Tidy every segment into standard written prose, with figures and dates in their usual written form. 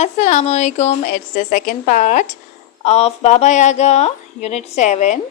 Assalamualaikum. It's the second part of Baba Yaga, Unit 7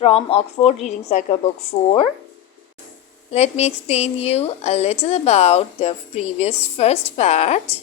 from Oxford Reading Circle Book 4. Let me explain you a little about the previous first part.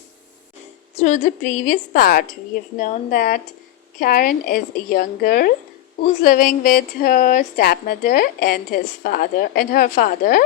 Through the previous part, we have known that Karen is a young girl who's living with her stepmother and her father.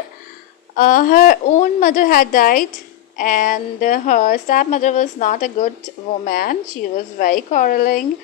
Her own mother had died, and her stepmother was not a good woman. She was very quarreling.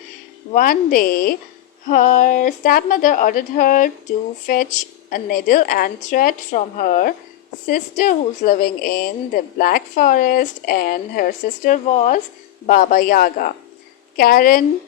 One day, her stepmother ordered her to fetch a needle and thread from her sister who's living in the Black Forest, and her sister was Baba Yaga. Karen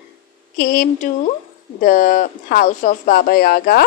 came to the house of Baba Yaga.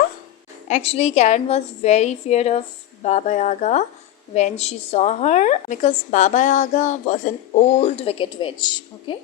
Actually, Karen was very feared of Baba Yaga when she saw her because Baba Yaga was an old wicked witch. Okay.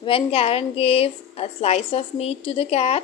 When Karen gave a slice of meat to the cat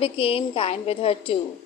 became kind with her too.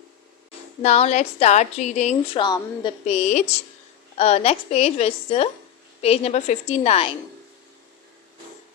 Now let's start reading from the page. Next page was the page number 59.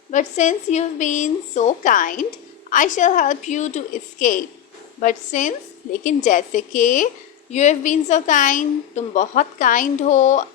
But since you've been so kind, I shall help you to escape. But since, लेकिन जैसे कि you have been so kind, तुम बहुत kind हो,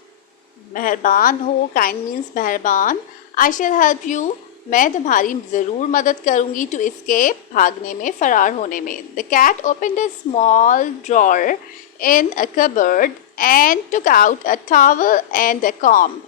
मेहरबान हो, kind means मेहरबान, I shall help you, मैं तुम्हारी ज़रूर मदद करूँगी to escape, भागने में, फरार होने में. The cat opened a small drawer in a cupboard and took out a towel and a comb.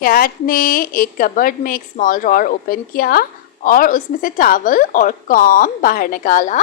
Cat ने एक कबर्ड में एक स्मॉल ड्रॉअर ओपन किया और उसमें से टावल और कॉम बाहर निकाला.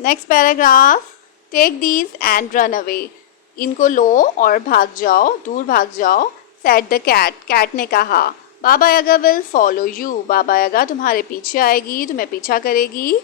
Next paragraph. Take these and run away. इनको लो और भाग जाओ, दूर भाग जाओ. Said the cat. कैट ने कहा. बाबा यागा विल फॉलो यू. बाबा यागा तुम्हारे पीछे आएगी, तुम्हें पीछा करेगी.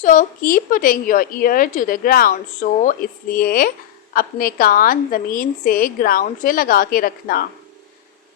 So keep putting your ear to the ground. So इसलिए अपने कान ज़मीन से, ग्राउंड से लगा के रखना.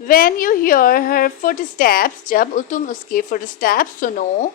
When you hear her footsteps, जब तुम उसके footsteps सुनो,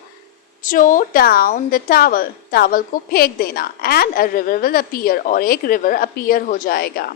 throw down the towel. towel को फेंक देना. And a river will appear. और एक river appear हो जाएगा.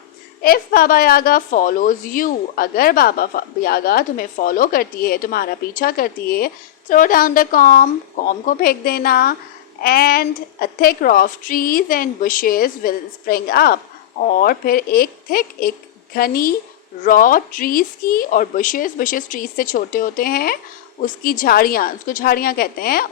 If Baba Yaga follows you, अगर बाबा यागा तुम्हें follow करती है, तुम्हारा पीछा करती है, throw down the comb. comb को फेंक देना. And a thick row of trees and bushes will spring up. और फिर एक घनी रॉ ट्रीज़ की और बुशेस ट्रीज से छोटे होते हैं, उसकी झाड़ियाँ, उसको झाड़ियाँ कहते हैं,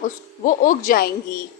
वो उग जाएंगी.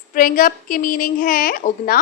स्प्रिंग अप की मीनिंग है उगना.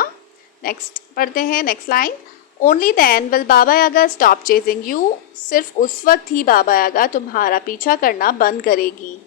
नेक्स्ट पढ़ते हैं. Next line. Only then will Baba Yaga stop chasing you. सिर्फ उस वक्त ही बाबा यागा तुम्हारा पीछा करना बंद करेगी.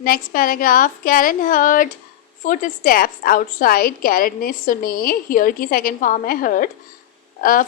Next paragraph. Karen heard footsteps outside. Karen ने सुने, हियर की सेकेंड फॉर्म है हर्ड.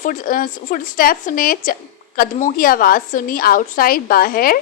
फुट स्टेप सुने, कदमों की आवाज़ सुनी. आउटसाइड बाहर.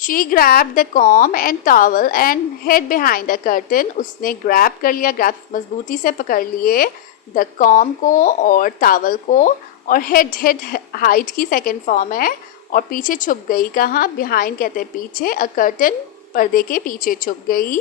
She grab the comb and towel and head behind the curtain. उसने ग्रैब कर लिया, ग्रैब मजबूती से पकड़ लिए द कॉम को और टावल को. और हेड हाइट की सेकेंड फॉर्म है. और पीछे छुप गई. कहाँ? बिहाइंड कहते हैं पीछे. अ कर्टन पर्दे के पीछे छुप गई.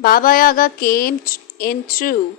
Baba Yaga came in through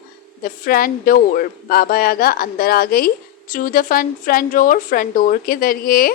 the front door. Baba Yaga अंदर आ गई. थ्रू द फ्रंट डोर के ज़रिए.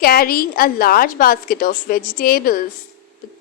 Carrying a large basket of vegetables.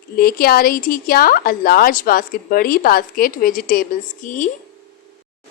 लेके आ रही थी क्या? अ लार्ज बास्केट, बड़ी बास्केट वेजिटेबल्स की.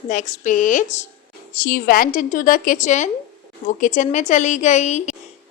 Next page. She went into the kitchen. वो किचन में चली गई.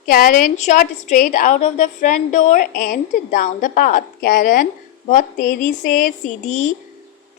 Karen shot straight out of the front door and down the path. Karen बहुत तेज़ी से सीधी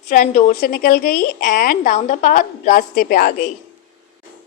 फ्रंट डोर से निकल गई एंड डाउन द पाथ, रास्ते पे आ गई.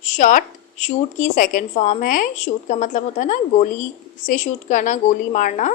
शॉट, शूट की सेकंड फॉर्म है. शूट का मतलब होता है ना गोली से शूट करना, गोली मारना.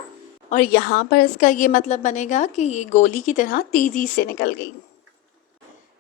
और यहाँ पर इसका ये मतलब बनेगा कि ये गोली की तरह तेज़ी से निकल गई.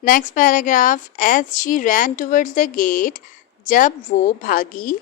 Next paragraph. As she ran towards the gate. जब वो भागी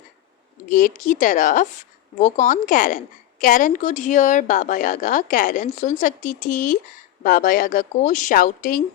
गेट की तरफ. वो कौन? Karen. Karen could hear Baba Yaga. Karen सुन सकती थी बाबा यागा को शाउटिंग,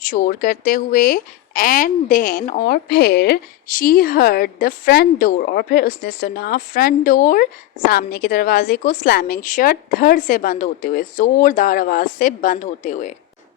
शोर करते हुए. एंड देन और फिर she heard the front door. और फिर उसने सुना फ्रंट डोर, सामने के दरवाजे को स्लैमिंग शट, धड़ से बंद होते हुए, ज़ोरदार आवाज़ से बंद होते हुए.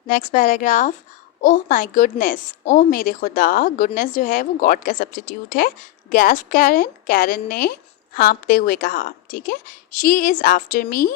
Next paragraph. Oh my goodness. Oh मेरे खुदा. गुडनेस जो है वो गॉड का सब्स्टिट्यूट है. Gasp Karen. कैरन ने हाँपते हुए कहा, ठीक है। शी इज़ आफ्टर मी,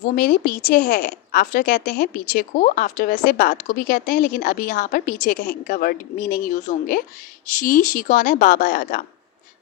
वो मेरे पीछे है। आफ्टर कहते हैं पीछे को, आफ्टर वैसे बात को भी कहते हैं, लेकिन अभी यहाँ पर पीछे कहें का वर्ड मीनिंग यूज़ होंगे। शी कौन है? बाबा यागा।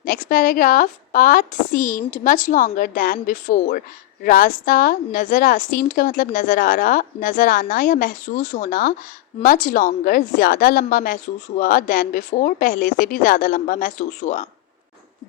Next paragraph, path seemed much longer then before, रास्ता नज़र आ, सीम्ड का मतलब नज़र आ रहा, नज़र आना या महसूस होना, मच लॉन्गर ज़्यादा लंबा महसूस हुआ, दैन बिफोर पहले से भी ज़्यादा लंबा महसूस हुआ।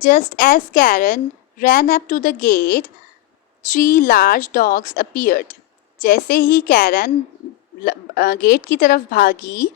Just as Karen ran up to the gate, 3 large dogs appeared, जैसे ही कैरन गेट की तरफ भागी,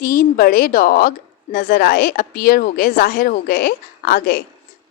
3 बड़े डॉग नज़र आए, अपीयर हो गए, ज़ाहिर हो गए, आ गए।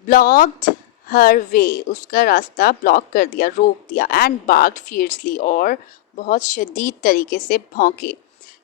ब्लॉक्ड हर वे, उसका रास्ता ब्लॉक कर दिया, रोक दिया। एंड बार्क्ड फियर्सली, और बहुत शदीद तरीके से भौंके।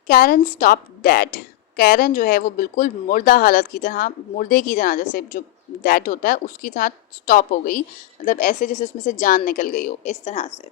कैरन स्टॉप डेड, कैरन जो है वो बिल्कुल मुर्दा हालत की तरह, मुर्दे की तरह, जैसे जो डेड होता है उसकी तरह स्टॉप हो गई, मतलब ऐसे जैसे उसमें से जान निकल गई हो, इस तरह से।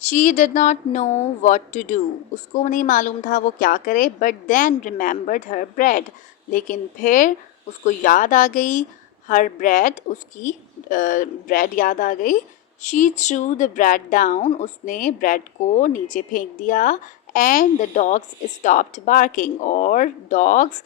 She did not know what to do, उसको नहीं मालूम था वो क्या करे। But then remembered her bread, लेकिन फिर उसको याद आ गई her bread, उसकी ब्रेड याद आ गई। She threw the bread down, उसने ब्रेड को नीचे फेंक दिया। And the dogs stopped barking, और डॉग्स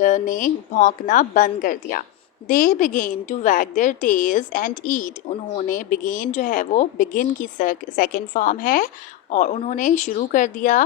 ने भौंकना बंद कर दिया। They began to wag their tails and eat, उन्होंने begin जो है वो begin की सेकेंड फॉर्म है, और उन्होंने शुरू कर दिया।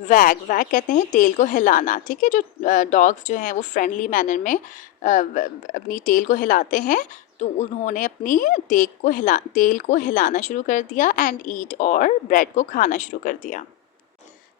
वैग, वैग कहते हैं टेल को हिलाना, ठीक है। जो डॉग्स जो हैं वो फ्रेंडली मैनर में अपनी टेल को हिलाते हैं, तो उन्होंने अपनी टेल को हिलाना शुरू कर दिया। एंड ईट, और ब्रेड को खाना शुरू कर दिया।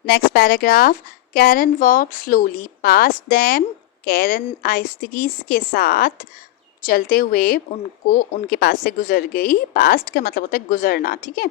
Next paragraph, Karen walk slowly past them, Karen आहिस्तगी के साथ चलते हुए उनके पास से गुजर गई। पास्ट का मतलब होता है गुजरना, ठीक है।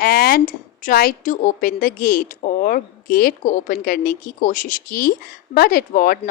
And try to open the gate, और गेट को ओपन करने की कोशिश की। But it would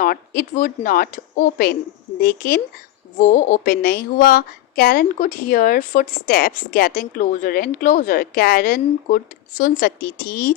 not open, लेकिन वो ओपन नहीं हुआ। Karen could hear footsteps getting closer and closer, Karen could सुन सकती थी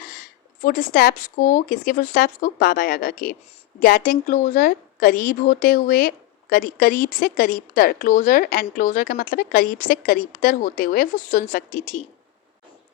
फुट स्टेप्स को, किसके फुट स्टेप्स को? बाबा यागा के। गेटिंग क्लोजर, करीब होते हुए, करीब से करीबतर, क्लोजर एंड क्लोजर का मतलब है करीब से करीबतर होते हुए वो सुन सकती थी।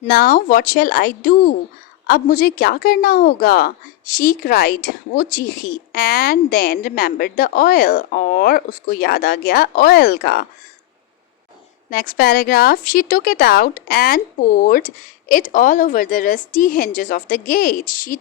Now what shall I do, अब मुझे क्या करना होगा? शी क्राइड, वो चीखी। And then remembered the oil, और उसको याद आ गया ऑयल का। Next paragraph, she took it out and poured it all over the rusty hinges of the gate. She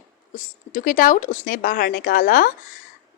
took it out, उसने बाहर निकाला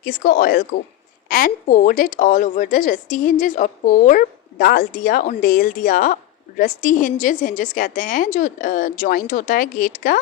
किसको? ऑयल को। And poured it all over the rusty hinges, और pour डाल दिया, उंडेल दिया। rusty hinges, hinges कहते हैं जो जॉइंट होता है गेट का,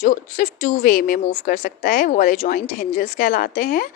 जो सिर्फ 2 वे में मूव कर सकता है, वो वाले जॉइंट hinges कहलाते हैं।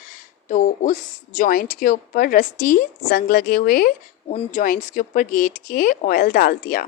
तो उस जॉइंट के ऊपर रस्टी जंग लगे हुए उन जॉइंट्स के ऊपर गेट के ऑयल डाल दिया।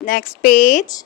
Next page,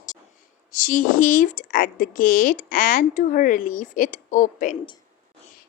she heaved at the gate and to her relief it opened.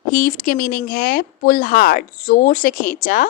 Heaved के मीनिंग है पुल हार्ड, जोर से खींचा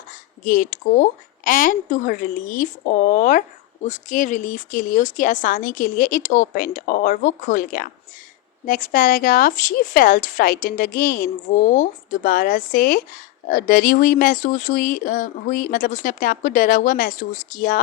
गेट को। एंड टू हर रिलीफ, और उसके रिलीफ के लिए, उसकी आसानी के लिए, इट ओपनड, और वो खुल गया। Next paragraph, she felt frightened again, वो दोबारा से डरी हुई महसूस हुई, मतलब उसने अपने आप को डरा हुआ महसूस किया।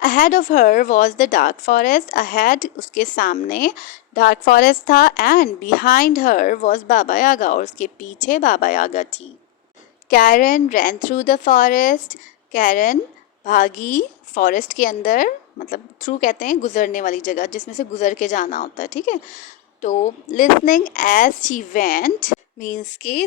Ahead of her was the dark forest, ahead उसके सामने डार्क फॉरेस्ट था। And behind her was Baba Yaga, और उसके पीछे बाबा यागा थी। Karen ran through the forest, Karen भागी फॉरेस्ट के अंदर, मतलब थ्रू कहते हैं गुजरने वाली जगह, जिसमें से गुजर के जाना होता है, ठीक है। तो listening as she went means के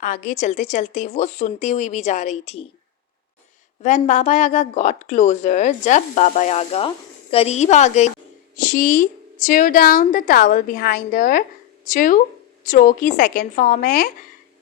आगे चलते चलते वो सुनती हुई भी जा रही थी। When बाबा यागा गॉट क्लोजर, जब बाबा यागा करीब आ गई, she threw down the towel behind her, throw की सेकेंड फॉर्म है,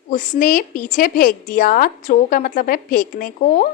उसने पीछे फेंक दिया। थ्रो का मतलब है फेंकने को,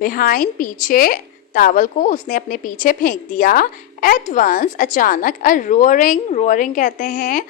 बिहाइंड पीछे, टावल को उसने अपने पीछे फेंक दिया। एट वंस अचानक, अ रोअरिंग कहते हैं,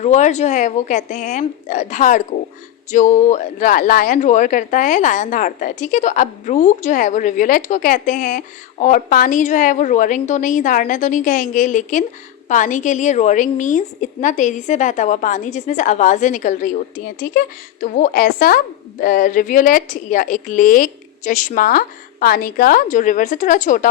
रोअर जो है वो कहते हैं धाड़ को, जो लायन रोअर करता है, लायन धाड़ता है, ठीक है। तो अब ब्रूक जो है वो रिव्यूलेट को कहते हैं, और पानी जो है वो रोअरिंग तो नहीं, धाड़ने तो नहीं कहेंगे, लेकिन पानी के लिए रोअरिंग मीन्स इतना तेज़ी से बहता हुआ पानी जिसमें से आवाज़ें निकल रही होती हैं, ठीक है। तो वो ऐसा रिव्यूलेट या एक लेक चश्मा पानी का जो रिवर से थोड़ा छोटा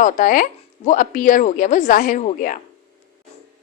होता है वो अपीयर हो गया, वो जाहिर हो गया।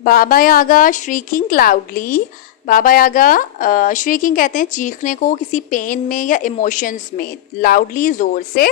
बाबा यागा श्रीकिंग लाउडली, बाबा यागा श्रीकिंग कहते हैं चीखने को किसी पेन में या इमोशंस में, लाउडली ज़ोर से।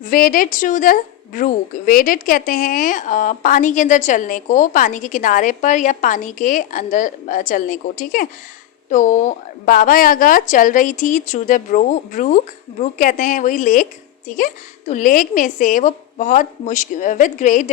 Waded through the brook, waded कहते हैं पानी के अंदर चलने को, पानी के किनारे पर या पानी के अंदर चलने को, ठीक है। तो बाबा यागा चल रही थी थ्रू द ब्रूक, ब्रूक कहते हैं वही लेक, ठीक है। तो लेक में से वो बहुत मुश्किल, विद ग्रेट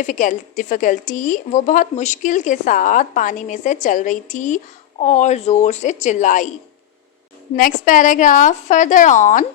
डिफ़िकल्टी, वो बहुत मुश्किल के साथ पानी में से चल रही थी और ज़ोर से चिल्लाई। नेक्स्ट पैराग्राफ, फर्दर ऑन,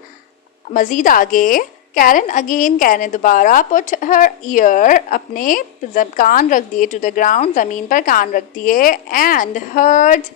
मज़ीद आगे। कैरन अगेन, कैरन ने दोबारा पुट हर ईयर, अपने कान रख दिए, टू द ग्राउंड, ज़मीन पर कान रख दिए, एंड हर्ड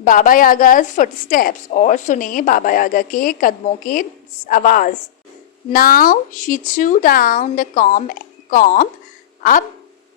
बाबा यागा's फुटस्टेप्स, और सुने बाबा यागा के कदमों की आवाज़। Now she threw down the comb, अब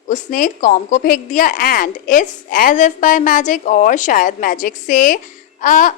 उसने कॉम्ब को फेंक दिया, एंड इस एज इफ बाय मैजिक, और शायद मैजिक से,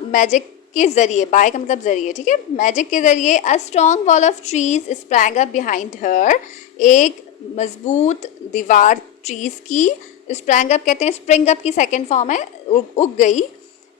मैजिक के ज़रिए, बाय का मतलब ज़रिए, ठीक है, मैजिक के ज़रिए, a strong wall of trees sprang up behind her, एक मजबूत दीवार ट्रीज की, स्प्रैंग अप कहते हैं, स्प्रिंग अप की सेकेंड फॉर्म है, उग गई,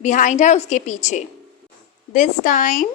बिहाइंड हर उसके पीछे। दिस टाइम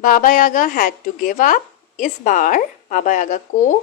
बाबा यागा हैड टू गिव अप, इस बार बाबा यागा को,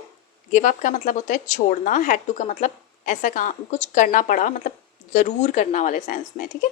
गिव अप का मतलब होता है छोड़ना, हैड टू का मतलब ऐसा काम कुछ करना पड़ा, मतलब ज़रूर करना वाले सेंस में, ठीक है।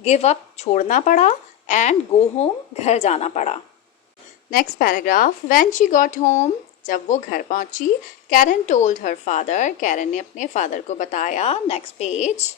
गिव अप छोड़ना पड़ा, एंड गो होम घर जाना पड़ा। Next paragraph, when she got home, जब वो घर पहुंची, Karen told her father, Karen ने अपने फादर को बताया। Next page,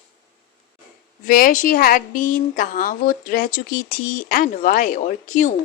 where she had been, कहाँ वो रह चुकी थी, एंड वाई, और क्यों।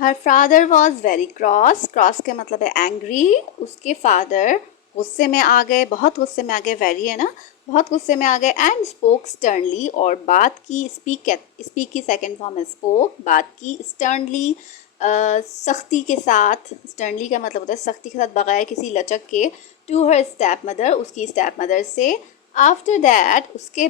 Her father was very cross, cross का मतलब है एंग्री, उसके फादर गुस्से में आ गए, बहुत गुस्से में आ गए, वेरी है ना, बहुत गुस्से में आ गए, एंड स्पोक स्टर्नली, और बात की, स्पीक की सेकेंड फॉर्म है स्पोक, बात की, स्टर्नली सख्ती के साथ, स्टर्नली का मतलब होता है सख्ती के साथ, बगैर किसी लचक के, टू हर स्टेप मदर, उसकी स्टेप मदर से। आफ्टर दैट, उसके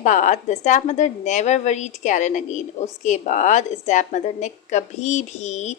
बाद, the stepmother never worried Karen again, उसके बाद स्टेप मदर ने कभी भी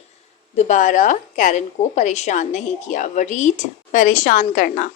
दोबारा कैरन को परेशान नहीं किया, वरीड परेशान करना।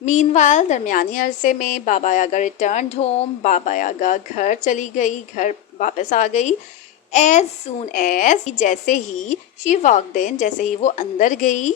मीनवाइल, दरमियानी अरसे में, बाबा यागा रिटर्न्ड होम, बाबा यागा घर चली गई, घर वापस आ गई। एज सून एज, जैसे ही, शी वॉक्ड इन, जैसे ही वो अंदर गई,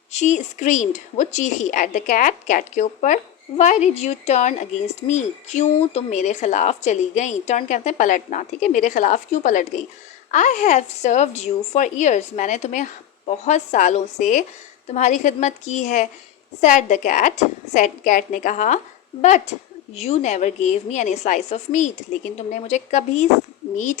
शी स्क्रीम्ड, वो चीखी, एट द कैट, कैट के ऊपर। Y did U turn against me, क्यों तुम मेरे खिलाफ चली गई, टर्न कहते हैं पलटना, ठीक है, मेरे खिलाफ क्यों पलट गई। I have served you for years, मैंने तुम्हें बहुत सालों से तुम्हारी खिदमत की है। Said the cat, said cat ने कहा, but you never gave me any slice of meat, लेकिन तुमने मुझे कभी मीट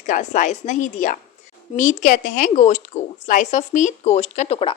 का स्लाइस नहीं दिया। मीट कहते हैं गोश्त को, स्लाइस ऑफ मीट गोश्त का टुकड़ा।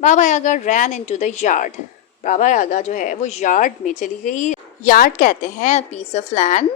बाबा यागा रैन इनटू द यार्ड, बाबा यागा जो है वो यार्ड में चली गई, यार्ड कहते हैं पीस ऑफ लैंड,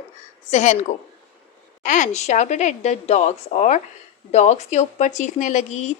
सहन को। And shouted at the dogs, और डॉग्स के ऊपर चीखने लगी,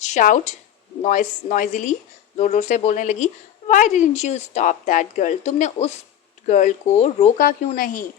शाउट नॉइजली, जोर जोर से बोलने लगी। Y didn't you stop that girl, तुमने उस गर्ल को रोका क्यों नहीं।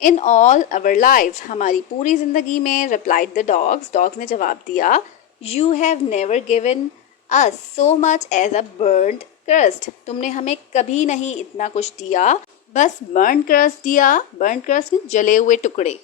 इन ऑल अवर लाइव्स, हमारी पूरी ज़िंदगी में, रिप्लाइड द डॉग्स, डॉग्स ने जवाब दिया। You have never given us so much as a burnt crust, तुमने हमें कभी नहीं इतना कुछ दिया, बस बर्न क्रस्ट दिया, बर्न क्रस्ट जले हुए टुकड़े।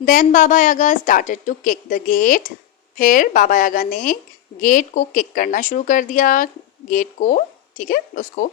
Then Baba Yaga started to kick the gate, फिर बाबा यागा ने गेट को किक करना शुरू कर दिया, गेट को, ठीक है, उसको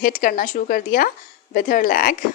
हिट करना शुरू कर दिया with her leg.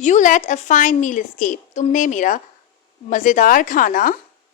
You let a fine meal escape, तुमने मेरा मज़ेदार खाना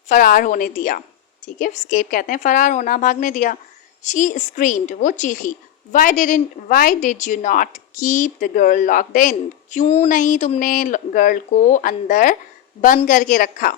फरार होने दिया, ठीक है, एस्केप कहते हैं फरार होना, भागने दिया। शी स्क्रीम्ड, वो चीखी। Why did you not keep the girl locked in, क्यों नहीं तुमने गर्ल को अंदर बंद करके रखा।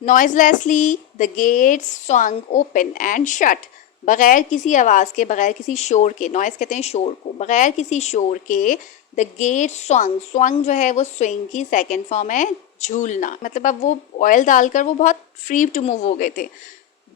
Noiselessly the gates swung open and shut, बगैर किसी आवाज़ के, बगैर किसी शोर के, नॉइज़ कहते हैं शोर को, बगैर किसी शोर के, द गेट swung जो है वो स्विंग की सेकेंड फॉर्म है, झूलना, मतलब अब वो ऑयल डालकर वो बहुत फ्री टू मूव हो गए थे,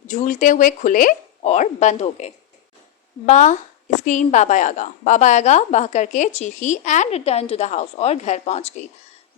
झूलते हुए खुले और बंद हो गए। बाह स्क्रीन बाबा यागा, बाबा यागा बाह करके चीखी, and return to the house, और घर पहुंच गई,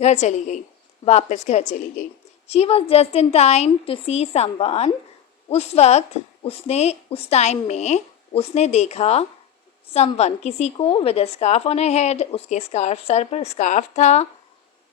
घर चली गई, वापस घर चली गई। She was just in time to see someone, उस वक्त उसने उस टाइम में उसने देखा समवन किसी को with a scarf on her head, उसके स्कार्फ सर पर स्कार्फ था,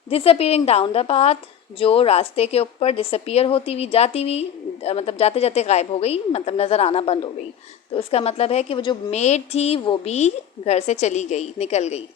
डिसअपियरिंग डाउन द पाथ, जो रास्ते के ऊपर डिसअपियर होती हुई जाती हुई मतलब जाते जाते गायब हो गई, मतलब नज़र आना बंद हो गई। तो इसका मतलब है कि वो जो मेड थी वो भी घर से चली गई, निकल गई।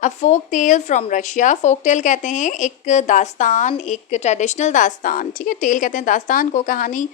A folk tale from Russia, folk tale कहते हैं एक दास्तान, एक ट्रेडिशनल दास्तान, ठीक है। टेल कहते हैं दास्तान को, कहानी।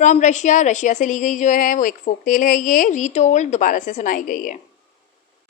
फ्रॉम रशिया, रशिया से ली गई जो है वो एक फोक टेल है। ये रीटोल्ड, दोबारा से सुनाई गई है।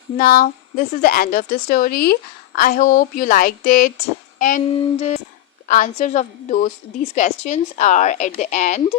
Now, this is the end of the story. I hope you liked it, and answers of these questions are at the end.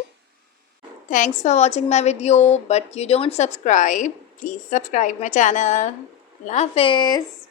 Thanks for watching my video, but you don't subscribe. Please subscribe my channel. Allah Hafiz.